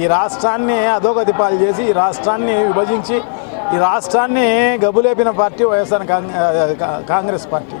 ఈ రాష్ట్రాన్ని అధోగతి పాలు చేసి ఈ రాష్ట్రాన్ని విభజించి ఈ రాష్ట్రాన్ని గబులేపిన పార్టీ వైఎస్ఆర్ కాంగ్రెస్ పార్టీ.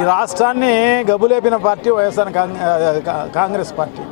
ఈ రాష్ట్రాన్ని గబులేపిన పార్టీ వైఎస్ఆర్ కాంగ్రెస్ పార్టీ.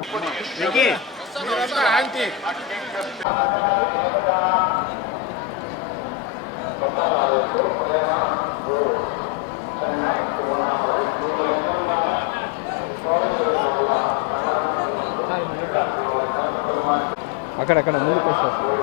అక్కడక్కడ ముందుకు వస్తారు.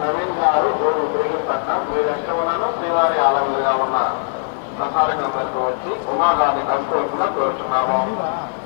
నవీన్ గారు పట్నం మీరు ఎక్కడన్నాను శ్రీవారి ఆలయంగా ఉన్న ప్రసాద కేంద్రానికి వచ్చి ఉమాగాన్ని కలుసుకోవాల్సిందిగా కోరుతున్నాము.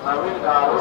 నవీన్ గారు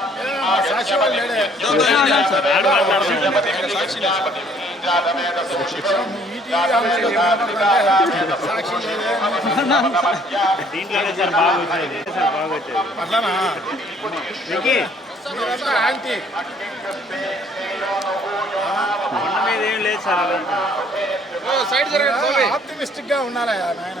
ఆప్టిమిస్టిక్ గా ఉన్నారా నాయన?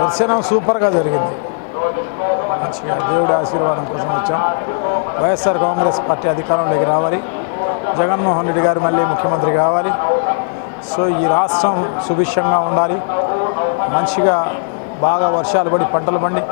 దర్శనం సూపర్గా జరిగింది. మంచిగా దేవుడి ఆశీర్వాదం కోసం వచ్చాం. వైఎస్ఆర్ కాంగ్రెస్ పార్టీ అధికారంలోకి రావాలి, జగన్మోహన్ రెడ్డి గారు మళ్ళీ ముఖ్యమంత్రి కావాలి. సో ఈ రాష్ట్రం సుభిక్షంగా ఉండాలి, మంచిగా బాగా వర్షాలు పడి పంటలు పండి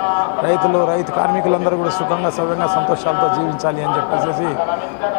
రైతు కార్మికులందరూ కూడా సుఖంగా సవ్యంగా సంతోషాలతో జీవించాలి అని చెప్పేసి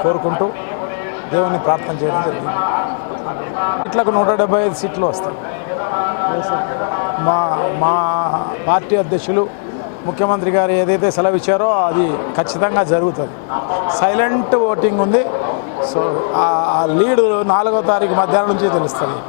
కోరుకుంటూ దేవుని ప్రార్థన చేయడం జరిగింది. ఇట్లకు 175 సీట్లు వస్తాయి. మా పార్టీ అధ్యక్షులు ముఖ్యమంత్రి గారు ఏదైతే సెలవు ఇచ్చారో అది ఖచ్చితంగా జరుగుతుంది. సైలెంట్ ఓటింగ్ ఉంది. సో ఆ లీడు 4వ తారీఖు మధ్యాహ్నం నుంచి తెలుస్తుంది.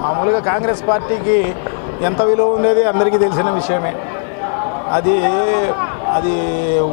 మామూలుగా కాంగ్రెస్ పార్టీకి ఎంత విలువ ఉండేది అందరికీ తెలిసిన విషయమే. అది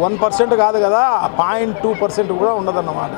1% కాదు కదా, 0.2% కూడా ఉండదన్నమాట.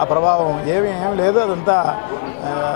ఆ ప్రభావం ఏమీ లేదు. అదంతా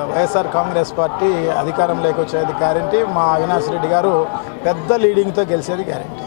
వైఎస్ఆర్ కాంగ్రెస్ పార్టీ అధికారంలోకి వచ్చేది గ్యారంటీ. మా అవినాష్ రెడ్డి గారు పెద్ద లీడింగ్తో గెలిచేది గ్యారంటీ.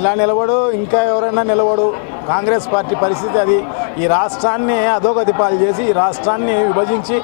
ఇలా నిలబడు, ఇంకా ఎవరైనా నిలబడు. కాంగ్రెస్ పార్టీ పరిస్థితి అది. ఈ రాష్ట్రాన్ని అధోగతి పాలు చేసి ఈ రాష్ట్రాన్ని విభజించి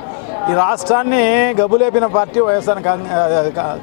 ఈ రాష్ట్రాన్ని గబులేపిన party YSR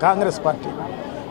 Congress party.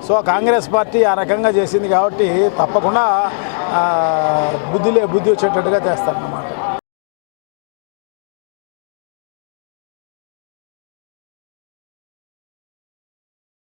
So Congress party ఆ రకంగా చేసింది కాబట్టి తప్పకుండా బుద్ధి వచ్చేటట్టుగా చేస్తారన్నమాట.